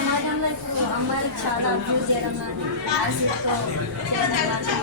సమాజంలో ఇప్పుడు అమ్మాయిలు చాలా అబ్యూజ్ చేయడం కానీ యాసిడ్తో చేయడం కానీ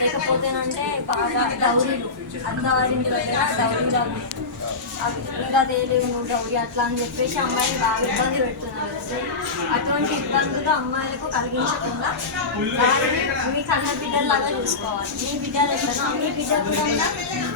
లేకపోతేనంటే బాగా డౌరీలు అత్తవారింటి దగ్గర డౌరీలు అవి ఇంకా తేలేవు నువ్వు డౌరీ అట్లా అని చెప్పేసి అమ్మాయిని బాగా ఇబ్బంది పెడుతున్నారు. అటువంటి ఇబ్బందులు అమ్మాయిలకు కలిగించకుండా వారిని మీ కన్న బిడ్డల్లాగా చూసుకోవాలి. మీ బిడ్డలు ఎట్లనో మీ బిడ్డ కూడా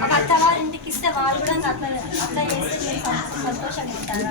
ఒక అత్తవారింటికి ఇస్తే వాళ్ళు కూడా అట్లా అట్లా చేస్తే మీరు సంతోషంగా ఉంటారు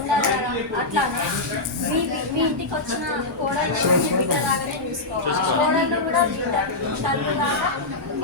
ఉండాలి కదా. అట్లానే మీ ఇంటికి వచ్చిన కోడలు మీ బిడ్డలాగానే చూసుకోవాలి. కోడళ్ళు కూడా బిడ్డ తల్లిలాగా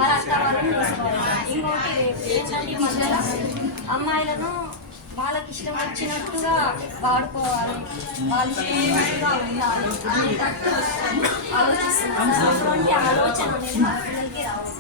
వాళ్ళ అత్తవారిని చూసుకోవాలి. ఇంకోటి ఏంటంటే ఈ మధ్యలో అమ్మాయిలను వాళ్ళకి ఇష్టం వచ్చినట్టుగా వాడుకోవాలి, వాళ్ళ ఇష్టం ఉండాలి అనేటట్టు ఆలోచిస్తున్నారు. అటువంటి ఆలోచన అనేది మా పిల్లలకి రావాలి.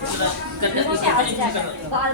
వాళ్ళ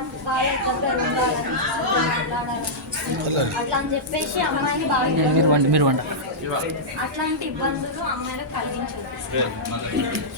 దగ్గర ఉండాలని మాట్లాడాలని అట్లా అని చెప్పేసి అమ్మాయిని బాగా అట్లాంటి ఇబ్బందులు అమ్మాయిలకు కలిగించదు.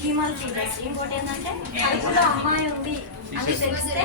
ఫీమేల్ ఫీమేల్స్ ఇంకోటి ఏంటంటే కడుపులో అమ్మాయి ఉంది అని తెలిస్తే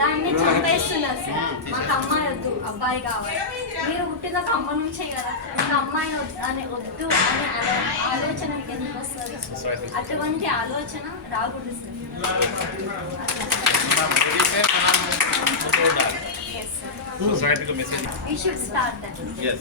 దాన్ని చంపేస్తున్నారు. మాకు అమ్మాయి వద్దు అబ్బాయి కావాలి. మీరు పుట్టిన అమ్మ నుంచే కదా మీకు అమ్మాయి అని వద్దు అనే ఆలోచన మీకు ఎందుకు వస్తుంది? అటువంటి ఆలోచన రాకూడదు sir. We should start that. Yes.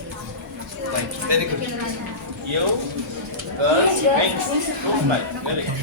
Thank you. Very good. You, girls, thanks. Very good.